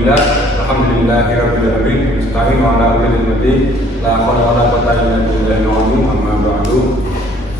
Bismillah, alhamdulillahirabbil alamin, mustaqim ala ulil mati, la haula wala quwwata illa billahi al-azim, amma ba'du.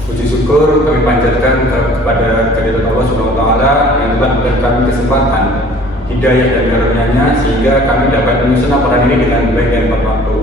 Puji syukur kami panjatkan kepada kehadirat Allah Subhanahu wa taala yang telah memberikan kami kesempatan hidayah dan karunia-Nya sehingga kami dapat menyusun laporan ini dengan baik dan tepat waktu.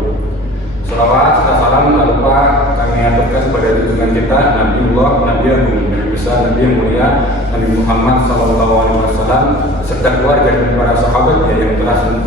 Salawat serta salam tak lupa kami aturkan kepada junjungan kita Nabiullah, Nabi Agung, Nabi besar, Nabi yang mulia, Nabi Muhammad SAW serta keluarga dan para sahabatnya yang telah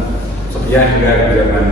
setia hingga akhir zaman.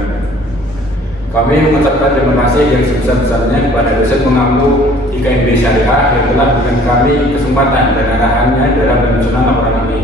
Kami mengucapkan terima kasih yang sebesar-besarnya kepada dosen pengampu IKMB Syariah yang telah memberikan kami kesempatan dan arahannya dalam penyusunan laporan ini.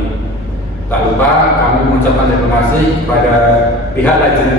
Tak lupa kami mengucapkan terima kasih kepada pihak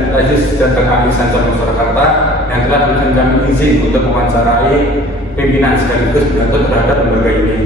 Majelis Datang Alisan Cabang Surakarta yang telah memberikan kami izin untuk mewawancarai pimpinan sekaligus pengatur terhadap lembaga ini.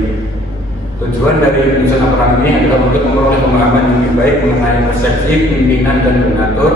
Tujuan dari penyusunan laporan ini adalah untuk memperoleh pemahaman yang lebih baik mengenai persepsi pimpinan dan pengatur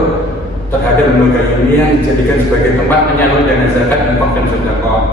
terhadap lembaga ini yang dijadikan sebagai tempat menyalur dana zakat, infak dan sedekah.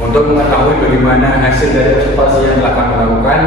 Untuk mengetahui bagaimana hasil dari observasi yang telah kami lakukan,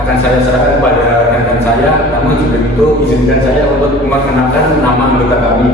akan saya serahkan kepada rekan saya. Namun sebelum itu, izinkan saya untuk memperkenalkan nama anggota kami.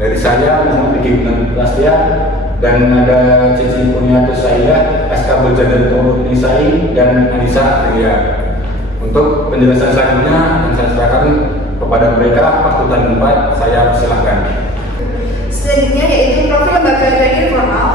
Dari saya, Muhammad Fikri Prastia, dan ada Cici Kurniatus Saidah, SK Bojadan Turut Nisai, dan Anissa Aprilia. Untuk penjelasan selanjutnya akan saya serahkan kepada mereka. Waktu dan tempat saya persilahkan. Selanjutnya yaitu profil lembaga dan informal.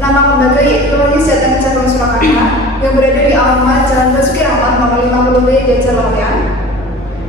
Nama lembaga yaitu Majelis Datang Cabang Surakarta yang berada di alamat Jalan Basuki Rahmat nomor 50B Jajar Loreang.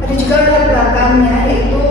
Ada juga latar belakangnya yaitu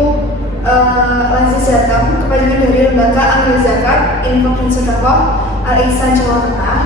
Majelis Datang, kepanjangan dari Lembaga Amil Zakat, Infak dan Sedekah Al-Ihsan Jawa Tengah,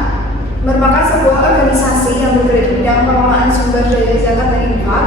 merupakan sebuah organisasi yang bergerak di bidang pengelolaan sumber daya zakat dan infak.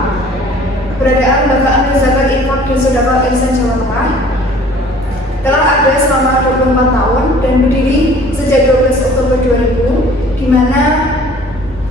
Keberadaan Lembaga Amil Zakat, Infak dan Sedekah Al-Ihsan Jawa Tengah telah ada selama 24 tahun dan berdiri sejak 12 Oktober 2000, di mana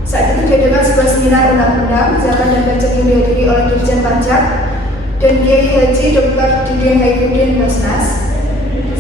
saat itu diadakan sebuah seminar undang-undang zakat dan pajak yang dihadiri oleh Dirjen Pajak dan Kiai Haji Dr. Didin Haifuddin Basnas.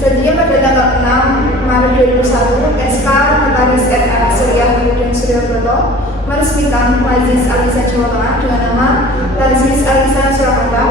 Selanjutnya pada tanggal 6 Maret 2001, SK Notaris RA Suriah dan Surya Broto meresmikan Majelis Alisan Jawa Tengah dengan nama Majelis Alisan Surakarta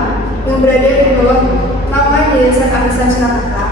yang berada di bawah nama Yayasan Alisan Surakarta.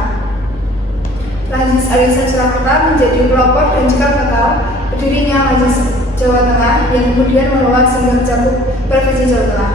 Majelis Alisan Surakarta menjadi pelopor dan juga bakal berdirinya Majelis Jawa Tengah yang kemudian meluas hingga mencakup Provinsi Jawa Tengah.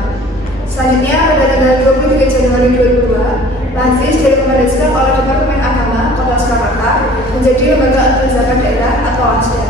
Selanjutnya pada tanggal 23 Januari 2002, Majelis direkomendasikan oleh Departemen Agama Kota Surakarta menjadi Lembaga Amil Zakat Daerah atau LASDA.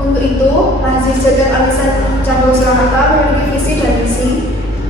Untuk itu, Majelis Datang Alisan Cabang Surakarta memiliki visi dan misi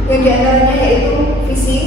yang diantaranya yaitu visi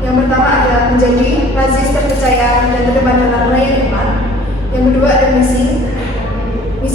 yang pertama adalah menjadi majelis terpercaya dan terdepan dalam melayani umat. Yang kedua ada misi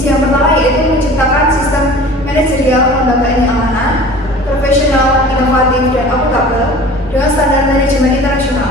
yang pertama yaitu menciptakan sistem manajerial lembaga yang amanah, profesional, inovatif, dan akuntabel dengan standar manajemen internasional.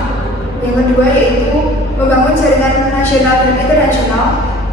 Yang kedua yaitu membangun jaringan nasional dan internasional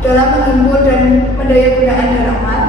dalam menghimpun dan mendayagunaan dana umat.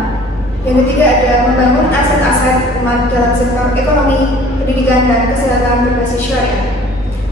Yang ketiga ada membangun aset-aset umat dalam sektor ekonomi, pendidikan, dan kesehatan berbasis syariah.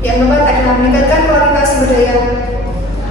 Yang keempat adalah meningkatkan kualitas sumber daya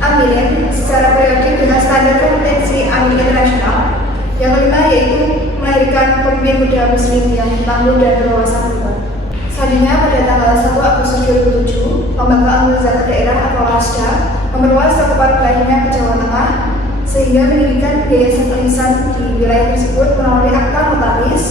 amilin secara periodik dengan standar kompetensi amil internasional. Yang kelima yaitu melahirkan pemimpin muda muslim yang tangguh dan berwawasan luas. Selanjutnya pada tanggal 1 Agustus 2007, Lembaga Amil Zakat Daerah atau LASDA memperluas cakupan wilayahnya ke Jawa Tengah sehingga mendirikan Yayasan Alisan di wilayah tersebut melalui akta notaris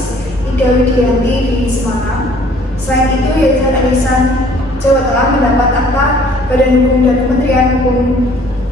Ida Widianti di Semarang. Selain itu, Yayasan Alisan Jawa Tengah mendapat akta Badan Hukum dan Kementerian Hukum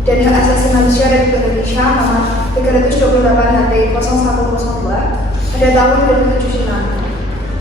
dan Hak Asasi Manusia Republik Indonesia nomor 328 HT 0102 pada tahun 2007 silam,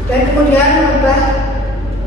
dan kemudian berubah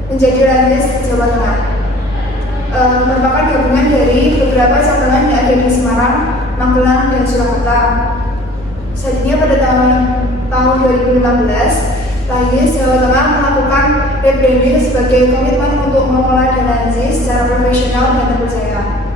menjadi Majelis Jawa Tengah. Merupakan gabungan dari beberapa cabang yang ada di Semarang, Magelang, dan Surakarta. Selanjutnya pada tahun 2015, Majelis Jawa Tengah melakukan rebranding sebagai komitmen untuk mengelola dana haji secara profesional dan terpercaya.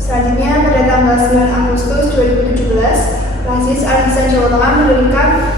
Selanjutnya pada tanggal 9 Agustus 2017, Majelis Alisan Jawa Tengah mendirikan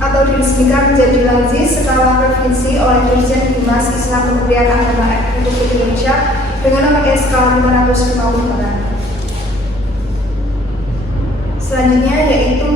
atau diresmikan menjadi Majelis skala provinsi oleh Dirjen Bimas Islam Kementerian Agama Republik Indonesia dengan nomor SK 554. Selanjutnya yaitu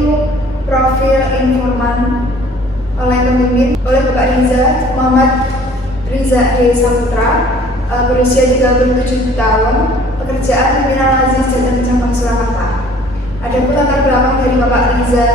profil informan oleh pemimpin oleh Bapak Riza Muhammad Riza D. Saputra, berusia 37 tahun, pekerjaan pimpinan Aziz Jateng Cabang Surakarta. Adapun latar belakang dari Bapak Riza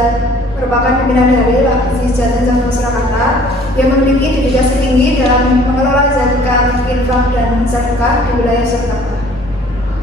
merupakan pimpinan dari Aziz Jateng Cabang Surakarta yang memiliki dedikasi tinggi dalam mengelola zakat, infak, dan sedekah di wilayah Surakarta.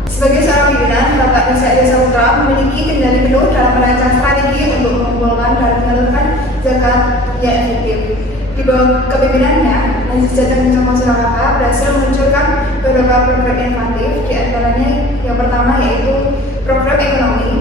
Sebagai seorang pimpinan, Bapak Riza D. Saputra memiliki kendali penuh dalam merancang strategi untuk mengumpulkan dan menyalurkan zakat yang efektif. Di bawah kepemimpinannya, Aziz Jateng Cabang Surakarta berhasil meluncurkan beberapa program inovatif, di antaranya yang pertama yaitu program ekonomi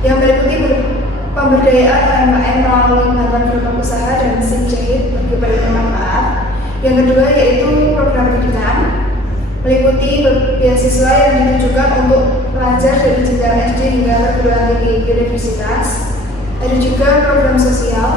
yang meliputi pemberdayaan UMKM melalui bantuan gerobak usaha dan mesin jahit bagi penerima manfaat. Yang kedua yaitu program pendidikan, meliputi beasiswa yang ditujukan untuk pelajar dari jenjang SD hingga perguruan tinggi universitas. Ada juga program sosial,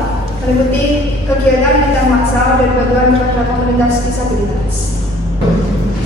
meliputi kegiatan bidang massal dan bantuan kepada komunitas disabilitas.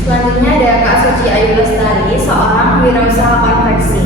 Selanjutnya ada Kak Suci Ayu Lestari, seorang wirausaha konveksi.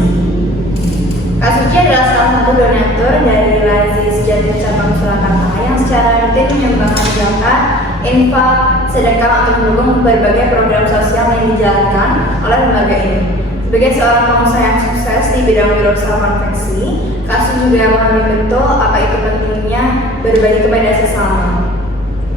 Kak Suci adalah salah satu donatur dari Aziz Jateng Cabang Surakarta yang secara rutin menyumbangkan zakat, infak, sedekah untuk mendukung berbagai program sosial yang dijalankan oleh lembaga ini. Sebagai seorang pengusaha yang sukses di bidang wirausaha konveksi, Kak Suci juga memahami betul apa itu pentingnya berbagi kepada sesama.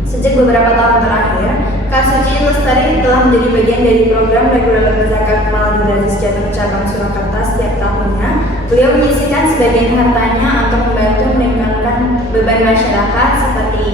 Sejak beberapa tahun terakhir, Kak Suci Lestari telah menjadi bagian dari program regulator zakat melalui Aziz Jateng Cabang Surakarta setiap tahunnya. Beliau menyisihkan sebagian hartanya untuk membantu meringankan beban masyarakat seperti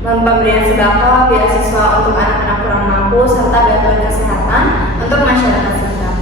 pemberian sembako, beasiswa untuk anak-anak kurang mampu, serta bantuan kesehatan untuk masyarakat sekitar.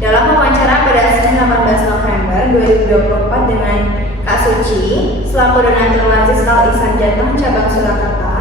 Dalam wawancara pada Senin 18 November 2024 dengan Kak Suci, selaku donatur Aziz Al Ihsan Jateng Cabang Surakarta,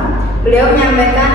beliau menyampaikan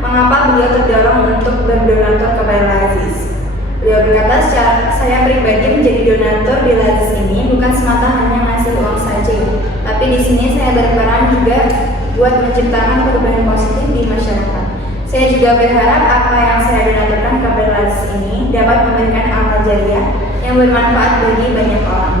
mengapa beliau terdorong untuk berdonatur kepada Aziz. Beliau berkata, saya pribadi menjadi donatur di Aziz ini bukan semata hanya ngasih uang saja, tapi di sini saya berperan juga buat menciptakan perubahan positif di masyarakat. Saya juga berharap apa yang saya donaturkan kepada Aziz ini dapat memberikan amal jariah yang bermanfaat bagi banyak orang.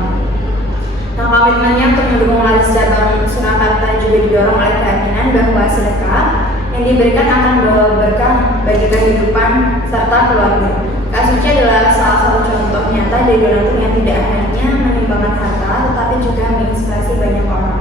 Nah, komitmennya untuk mendukung Aziz Cabang Surakarta juga didorong oleh keyakinan bahwa sedekah yang diberikan akan membawa berkah bagi kehidupan serta keluarga. Kak Suci adalah salah satu contoh nyata dari donatur yang tidak hanya menyumbangkan harta, tetapi juga menginspirasi banyak orang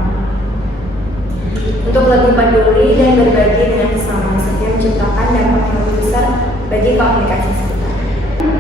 untuk lebih peduli dan berbagi dengan sesama, serta menciptakan dampak yang lebih besar bagi komunikasi sekitar.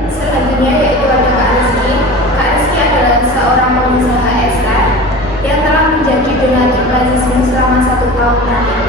Selanjutnya yaitu ada Kak Rizky. Kak Rizky adalah seorang pengusaha SR yang telah menjadi donatur Aziz selama 1 tahun terakhir.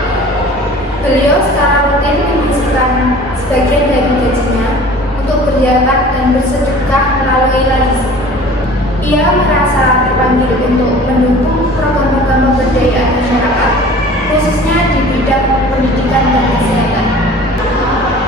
Beliau secara rutin menyisihkan sebagian dari gajinya untuk berzakat dan bersedekah melalui Aziz. Ia merasa terpanggil untuk mendukung program-program pemberdayaan masyarakat, khususnya di bidang pendidikan dan kesehatan.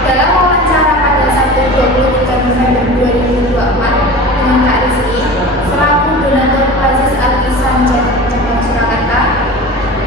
Dalam wawancara pada Sabtu 23 November 2024 dengan Kak Rizky, selaku donatur Aziz Al Ihsan Jateng Cabang Surakarta,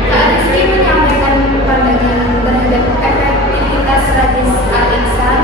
Kak Rizky menyampaikan pandangan terhadap efektivitas Aziz Al Ihsan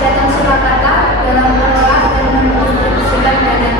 Jateng Surakarta dalam mengelola dan mendistribusikan dana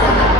zakat.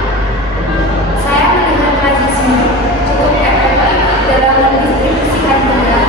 Saya melihat Aziz ini cukup efektif dalam mendistribusikan dana,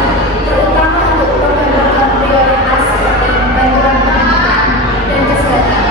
terutama untuk program-program prioritas seperti bantuan pendidikan dan kesehatan.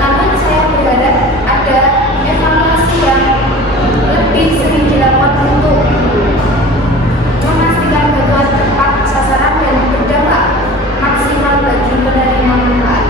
Namun saya berharap ada evaluasi yang lebih sering dilakukan untuk memastikan bantuan tepat sasaran dan berdampak maksimal bagi penerima manfaat.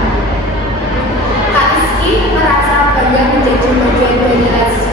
Kak Rizky merasa bangga menjadi bagian dari Aziz.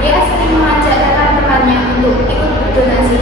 Ia sering mengajak rekan-rekannya untuk ikut berdonasi.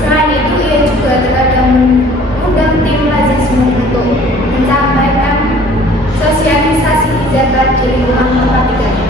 Selain itu, ia juga terkadang mengundang tim Aziz untuk menyampaikan sosialisasi zakat di lingkungan tempat tinggalnya.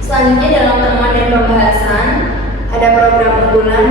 Selanjutnya dalam temuan dan pembahasan ada program unggulan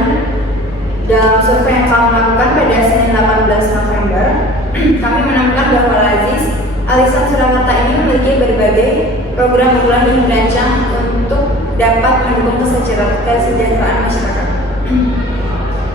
dalam survei yang kami lakukan pada Senin 18 November. Kami menemukan bahwa Aziz Al Ihsan Surakarta ini memiliki berbagai program unggulan yang dirancang untuk dapat mendukung kesejahteraan masyarakat.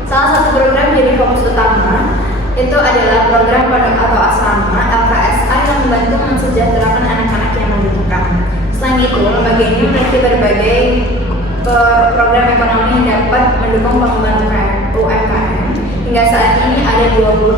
Salah satu program jadi fokus utama itu adalah program pondok atau asrama LKSA yang membantu mensejahterakan anak-anak yang membutuhkan. Selain itu, lembaga ini memiliki berbagai program ekonomi yang dapat mendukung pengembangan UMKM Hingga saat ini ada 28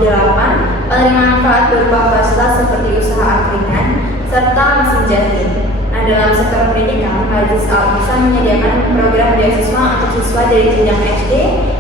penerima manfaat berupa fasilitas seperti usaha angkringan serta mesin jahit. Nah, dalam sektor pendidikan, Majlis Al-Ihsan menyediakan program beasiswa untuk siswa dari jenjang SD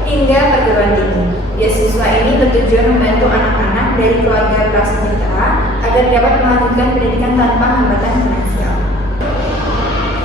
hingga perguruan tinggi. Beasiswa ini bertujuan membantu anak-anak dari keluarga prasejahtera agar dapat melanjutkan pendidikan tanpa hambatan finansial.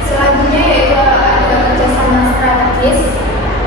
Selanjutnya yaitu ada kerjasama strategis.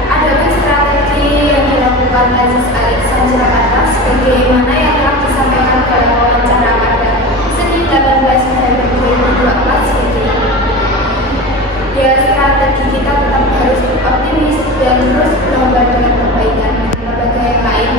Adapun strategi yang dilakukan Majlis Al-Ihsan Surakarta sebagaimana yang telah disampaikan dalam wawancara pada Senin 18 November 2024 ya, strategi kita tetap harus optimis dan terus berlomba dengan perbaikan lembaga yang lain,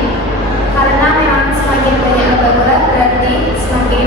karena memang semakin banyak lembaga berarti semakin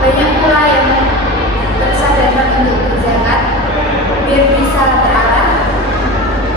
banyak pula yang tersadarkan untuk berzakat biar bisa terarah.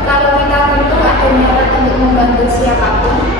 Kalau kita tentu ada niat untuk membantu siapapun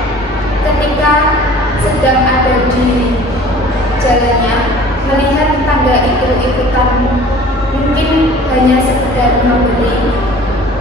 ketika sedang ada di jalannya, melihat tetangga itu ikutan mungkin hanya sekedar memberi.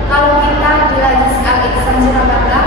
Kalau kita di Majlis Al-Ihsan Surakarta,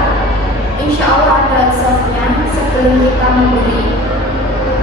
insya Allah ada softnya sebelum kita memberi.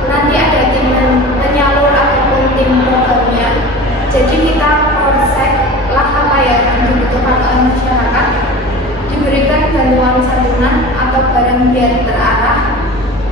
Nanti ada tim penyalur ataupun tim programnya. Jadi kita polsek lah apa yang dibutuhkan oleh masyarakat, diberikan bantuan santunan atau barang biar terarah.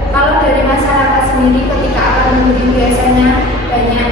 Kalau dari masyarakat sendiri ketika akan memberi biasanya banyak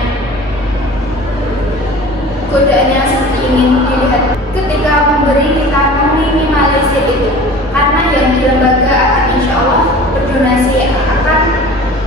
godaannya seperti ingin dilihat. Ketika memberi kita meminimalisir itu, karena yang di lembaga akan insya Allah berdonasi akan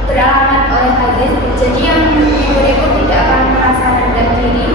beralamat oleh hadis. Jadi yang diberi pun tidak akan merasa rendah diri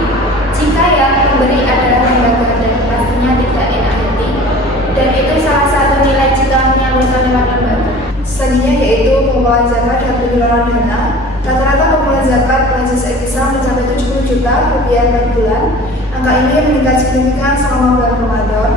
jika yang memberi adalah lembaga dan pastinya tidak enak hati. Dan itu salah satu nilai jika menyalurkan lewat lembaga. Selanjutnya yaitu pengumpulan zakat dan penyaluran dana. Rata-rata pengumpulan zakat Majlis Al-Ihsan mencapai 70 juta rupiah per bulan. Angka ini meningkat signifikan selama bulan Ramadan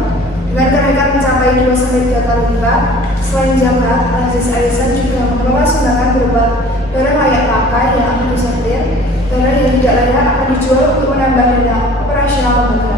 dengan kenaikan mencapai 2-3 kali lipat. Selain zakat, Majlis Al-Ihsan juga mengelola sumbangan berupa barang layak pakai yang akan disortir, barang yang tidak layak akan dijual untuk menambah dana operasional lembaga.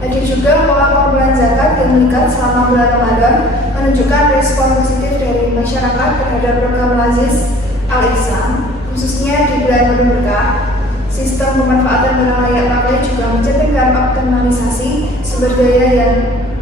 Hadir juga pola pengumpulan zakat yang meningkat selama bulan Ramadan menunjukkan respon positif dari masyarakat terhadap program Majlis Al-Ihsan, khususnya di bulan penuh berkah. Sistem pemanfaatan barang layak pakai juga mencerminkan optimalisasi sumber daya yang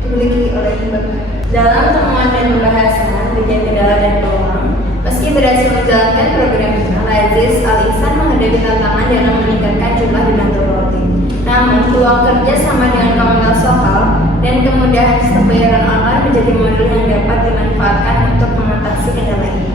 dimiliki oleh lembaga. Dalam temuan dan pembahasan dengan kendala dan peluang, meski berhasil menjalankan program ini, Majlis Al-Ihsan menghadapi tantangan dalam meningkatkan jumlah donatur rutin. Namun, peluang kerja sama dengan komunitas lokal dan kemudahan sistem pembayaran online menjadi model yang dapat dimanfaatkan untuk mengatasi kendala ini.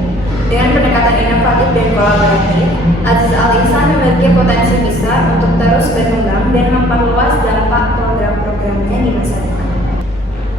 Dengan pendekatan inovatif dan kolaboratif, Majlis Al-Ihsan memiliki potensi besar untuk terus berkembang dan memperluas dampak program-programnya di masa depan.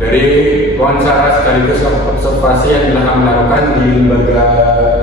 Dari wawancara sekaligus observasi yang telah kami lakukan di lembaga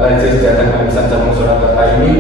Majlis Jatan Al-Ihsan Cabang Surakarta ini,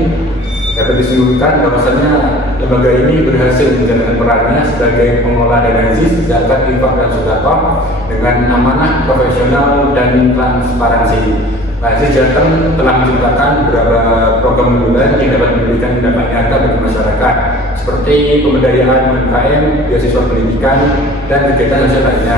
dapat disimpulkan bahwasanya lembaga ini berhasil menjalankan perannya sebagai pengelola dana haji, zakat, infak, dan sedekah dengan amanah, profesional, dan transparansi. Majlis Jateng telah menciptakan beberapa program unggulan yang dapat memberikan dampak nyata bagi masyarakat, seperti pemberdayaan UMKM, beasiswa pendidikan, dan kegiatan sosial lainnya.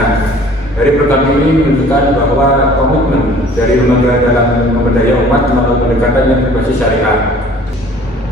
Dari program ini menunjukkan bahwa komitmen dari lembaga dalam pemberdayaan umat melalui pendekatan yang berbasis syariat.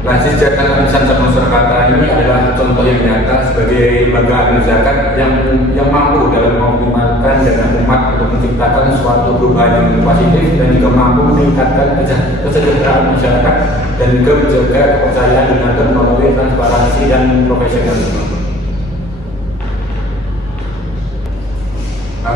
Majlis Jateng Al-Ihsan Cabang Surakarta ini adalah contoh yang nyata sebagai lembaga ahli zakat yang mampu dalam mengoptimalkan dana umat untuk menciptakan suatu perubahan yang positif dan juga mampu meningkatkan kesejahteraan masyarakat dan juga menjaga kepercayaan donatur melalui transparansi dan profesionalisme.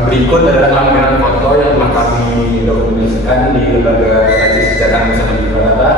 Berikut adalah lampiran foto yang telah kami dokumentasikan di lembaga Majlis Jateng Al-Ihsan Cabang Surakarta.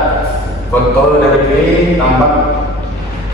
Foto dari kiri tampak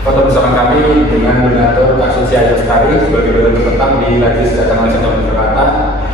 foto bersama kami dengan donatur Kak Suci Ayu Lestari sebagai donatur tetap di Majlis Jateng Al-Ihsan Cabang Surakarta,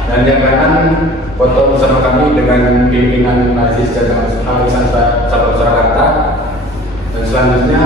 dan yang kanan foto bersama kami dengan pimpinan Majlis Jateng Al-Ihsan Cabang Surakarta. Dan selanjutnya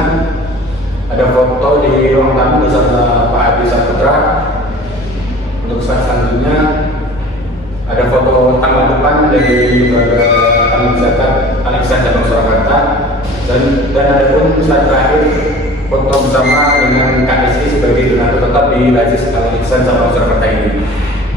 ada foto di ruang tamu bersama Pak Adi Saputra. Untuk selanjutnya ada foto tanggal depan dari Majlis Jateng Al-Ihsan Cabang Surakarta. Dan ada pun slide terakhir foto bersama dengan KSI sebagai donatur tetap di Majlis Al-Ihsan Cabang Surakarta ini.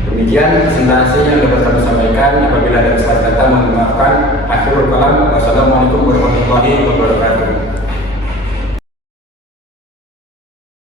Demikian presentasi yang dapat kami sampaikan. sampaikan. Apabila ada kesalahan kata, mohon dimaafkan. Akhirul kalam. Wassalamualaikum warahmatullahi wabarakatuh.